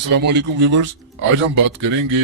अस्सलाम वालेकुम व्यूवर्स। आज हम बात करेंगे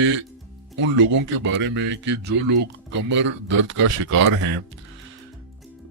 उन लोगों के बारे में कि जो लोग कमर दर्द का शिकार हैं।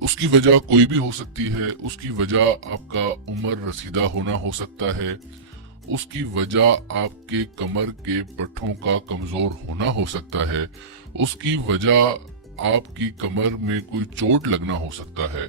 उसकी वजह कोई भी हो सकती है। उसकी वजह आपका उम्र रसीदा होना हो सकता है। उसकी वजह आपके कमर के पट्ठों का कमजोर होना हो सकता है। उसकी वजह आपकी कमर में कोई चोट लगना हो सकता है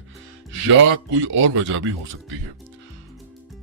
या कोई और वजह भी हो सकती है।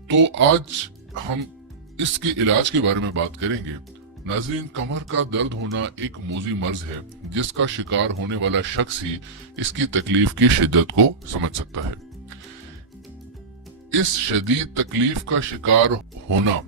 तो आज हम इसके इलाज के बारे में बात करेंगे। नाज़रीन, कमर का दर्द होना एक मोजी मर्ज है जिसका शिकार होने वाला शख्स ही इसकी तकलीफ की शिद्दत को समझ सकता है। इस शदीद तकलीफ का शिकार होना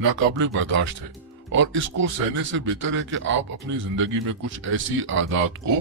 नाकाबिले बर्दाश्त है और इसको सहने से बेहतर है कि आप अपनी जिंदगी में कुछ ऐसी आदत को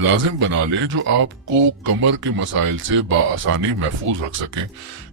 लाजिम बना लें जो आपको कमर के मसाइल से बाआसानी महफूज रख सकें,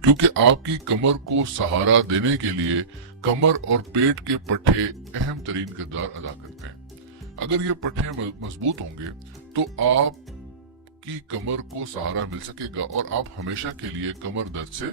क्योंकि आपकी कमर को सहारा देने के लिए कमर और पेट के पट्टे अहम तरीन किरदार अदा करते हैं। अगर ये पट्टे मजबूत होंगे तो आपकी कमर को सहारा मिल सकेगा और आप हमेशा के लिए कमर दर्द से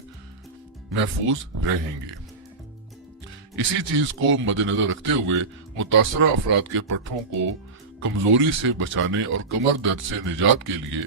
महफूज रहेंगे। इसी चीज को मद्देनजर रखते हुए मुतासरा अफराद के पट्टों को कमजोरी से बचाने और कमर दर्द से निजात के लिए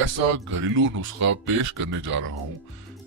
ऐसा घरेलू नुस्खा पेश करने जा रहा हूँ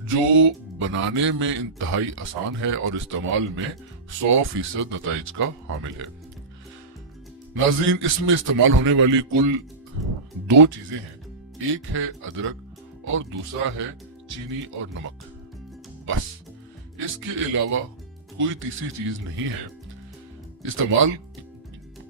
जो बनाने में इंतहाई आसान है और इस्तेमाल में 100% नताइज का हामिल है। नाज़रीन, इसमें इस्तेमाल होने वाली कुल 2 चीजें हैं। एक है अदरक और दूसरा है चीनी और नमक। बस, इसके अलावा कोई तीसरी चीज नहीं है। इस्तेमाल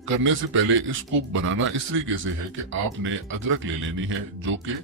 करने से पहले इसको बनाना इस तरीके से है कि आपने अदरक ले लेनी है जो कि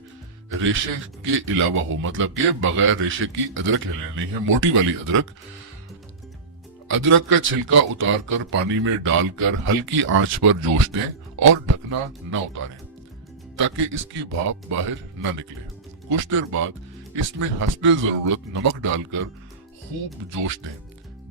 रेशे के अलावा हो, मतलब कि बगैर रेशे की अदरक ले लेनी है, मोटी वाली अदरक। अदरक का छिलका उतारकर पानी में डालकर हल्की आंच पर जोश दें और ढकना न उतारें ताकि इसकी भाप बाहर न निकले। कुछ देर बाद इसमें हस्बे जरूरत नमक डालकर खूब जोश दें।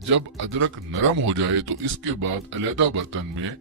जब अदरक नरम हो जाए तो इसके बाद अलग बर्तन में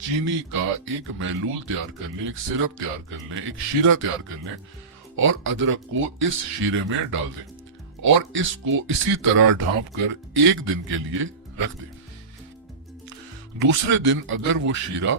चीनी का एक महलूल तैयार कर लें, एक सिरप तैयार कर लें, एक शीरा तैयार कर लें और अदरक को इस शीरे में डाल दें और इसको इसी तरह ढांप कर 1 दिन के लिए रख दें। दूसरे दिन अगर वो शीरा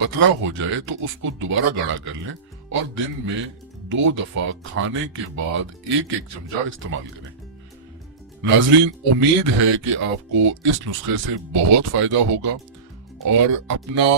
पतला हो जाए तो उसको दोबारा गाढ़ा कर लें और दिन में 2 दफा खाने के बाद 1-1 चमचा इस्तेमाल करें। नाजरीन, उम्मीद है कि आपको इस नुस्खे से बहुत फायदा होगा और अपना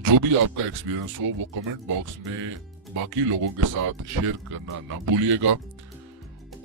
जो भी आपका एक्सपीरियंस हो वो कमेंट बॉक्स में बाकी लोगों के साथ शेयर करना ना भूलिएगा।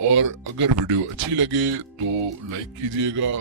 और अगर वीडियो अच्छी लगे तो लाइक कीजिएगा,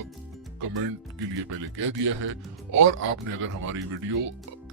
कमेंट के लिए पहले कह दिया है। और आपने अगर हमारी वीडियो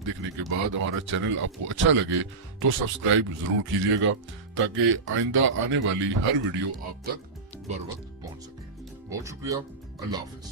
देखने के बाद हमारा चैनल आपको अच्छा लगे तो सब्सक्राइब जरूर कीजिएगा ताकि आइंदा आने वाली हर वीडियो आप तक बर वक्त पहुंच सके। बहुत शुक्रिया। अल्लाह हाफिज।